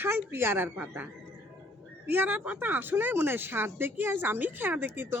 খাই পেয়ারার পাতা। পেয়ারার পাতা আসলে মনে হয় স্বাদ দেখি, আজ আমি খেয়া দেখি তো।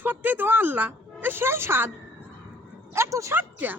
সত্যি তো আল্লাহ, সেই স্বাদ, এত স্বাদ কে?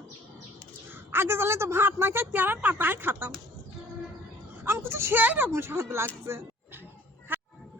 আগে জানলে তো ভাত না খাই পেয়ারার পাতায় খাতাম। আমার কিছু সেই রকম স্বাদ লাগছে।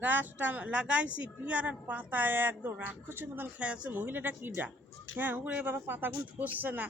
গাছটা লাগাইছি, পেয়ারার পাতা একদম রাক্ষসের মতন খেয়েছে। মহিলাটা কি ডা, হ্যাঁ ওরে বাবা পাতাগুলো ধরছে না।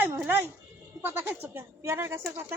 এই মহিলা, পাতা খাইছ কে? পেয়ারার গাছের পাতা,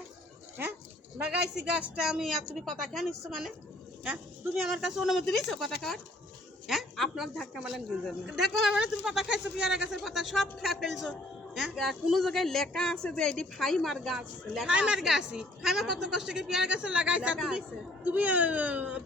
হ্যাঁ লাগাইছি গাছটা আমি, আর তুমি পাতা খেয়ে নিচ্ছ মানে? হ্যাঁ তুমি আমার কাছে অনুমতি নিচ্ছ পাতা খাওয়ার? হ্যাঁ আপনার ধাক্কা মারলেন কি জন্য? দেখো মানে তুমি পাতা খাইছো, পেয়ারা গাছের পাতা সব খেয়ে ফেলছো। হ্যাঁ কোনো জায়গায় লেখা আছে যে এটি ফাইমার গাছ। ফাইমার গাছই, ফাইমার কত কষ্ট করে পেয়ারা গাছে লাগাইছো তুমি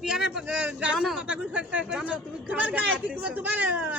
পেয়ারার গাছের পাতাগুলো তোমার গায়ে কি, তোমার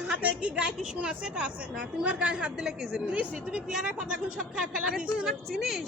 হাতে কি গায়ে কি সোনা সেটা আছে না? তোমার গায়ে হাত দিলে কি জন্য? তুমি পেয়ারার পাতাগুলো সব খায় ফেলা দিছো। তুই আমাকে চিনিস?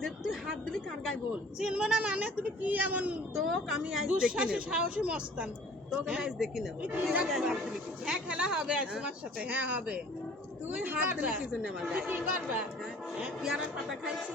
যে তুই হাত দিলি কার গায়ে বল? চিনবো না মানে? তুমি কি এমন তোকে আমি আজ দেখি দুঃসাহসী সাহসী মস্তান, তোকে আজ দেখি নেব। হ্যাঁ খেলা হবে আজ তোমার সাথে, হ্যাঁ হবে। তুই হাত দিলি কি জন্য আমার গায়ে? কি করবা? পেয়ারার পাতা খাইছি,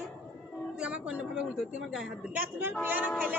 তুই আমাকে অন্যভাবে বলতো, তুই আমার গায়ে হাত দিলি। তুমি পেয়ারা খাইলে,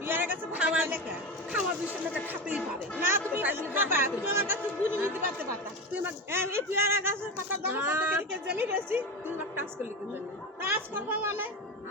পেয়ারা গাছে খাওয়া লেখা খাওয়া বিষয় লোকে খাতেই পারে না। তুমি খাবা, তুমি আমার কাছে গুলি নিতে পারতে পারতা। তুই আমার এই পেয়ারা গাছের পাতা দাম কত করে জমি বেশি? তুই আমার কাজ করলি কি জন্য? কাজ করবা মানে?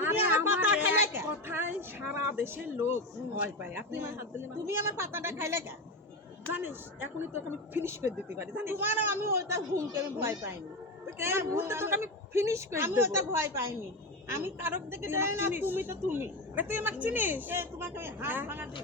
আরে আমার কথাই সারা দেশের লোক ভয় পায়। আপনি আমার হাত দিলে তুমি আমার পাতাটা খাইলে কে? জানিস এখনই তোকে আমি ফিনিশ করে দিতে পারি, জানিস? তোমার আমি ওইটা ঘুমকে আমি ভয় পাইনি, এই মুহূর্তে তোকে আমি ফিনিশ করে আমি দেব। ওইটা ভয় পাইনি। আমি কারোর দিকে জানি না, তুমি তো তুমি। আরে তুই আমাকে চিনিস? এই তোমাকে আমি হাত ভাঙা দিই।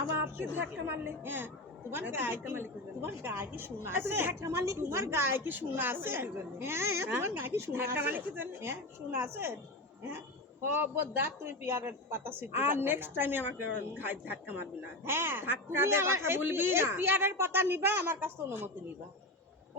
আবার তুই ধাক্কা মারলে। হ্যাঁ তোমার গায়ে কি, তোমার গায়ে কি সোনা আছে? ধাক্কা মারলি কি? তোমার গায়ে কি সোনা আছে? হ্যাঁ তোমার গায়ে কি সোনা ধাক্কা আছে? মারলি কি জানি? হ্যাঁ সোনা আছে। হ্যাঁ খবরদার তুমি পেয়ারের পাতা ছিটতে আর নেক্সট টাইমে আমাকে ধাক্কা মারবি না। হ্যাঁ ধাক্কা দিয়ে কথা বলবি না। পেয়ারের পাতা নিবা, আমার কাছে অনুমতি নিবা।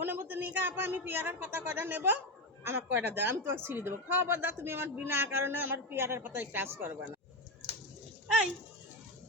অনুমতি নিয়ে আপা আমি পেয়ারের পাতা কয়টা নেবো, আমার কয়টা দেয় আমি তোমাকে ছিঁড়ে দেবো। খবরদার তুমি আমার বিনা কারণে আমার পেয়ারের পাতায় কাজ করবে না। এই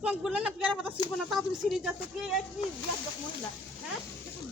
তোমাকে বললে না পেয়ারা পাতা ছিঁড়বো না, তাও তুমি ছিঁড়ে যাচ্ছ কি? কি মহিলা, হ্যাঁ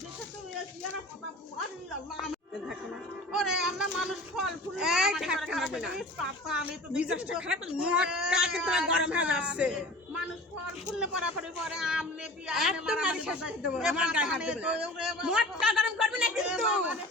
দেখে তো পেয়ারা পাতা ধাক্কা মার। ওরে আমরা মানুষ ফল ফুল এই ধাক্কা মারবি না। পাতা আমি তো মিজাজটা খারাপ, মোটটা কিন্তু গরম হয়ে যাচ্ছে। মানুষ ফল ফুল নে পড়াপড়ি করে আমনে পেয়ারা একদম মারি শেষ করে দেবো। আমার গায়ে হাত দিবি না। মোটটা গরম করবি না কিন্তু।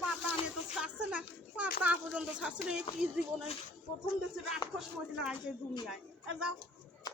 পাতা আমি তো ছাড়ছে না, পাতা পর্যন্ত ছাড়ছে না। কি জীবনে প্রথম দেশে রাক্ষস মহিলা আছে দুনিয়ায়। যাও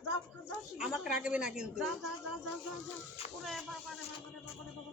যাও যাও, আমাকে রাখবে না কিন্তু। যাও যাও যাও যাও যাও। ওরে বাবা রে বাবা রে বাবা রে বাবা,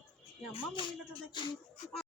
আম্মা মহিলাটা দেখিনি।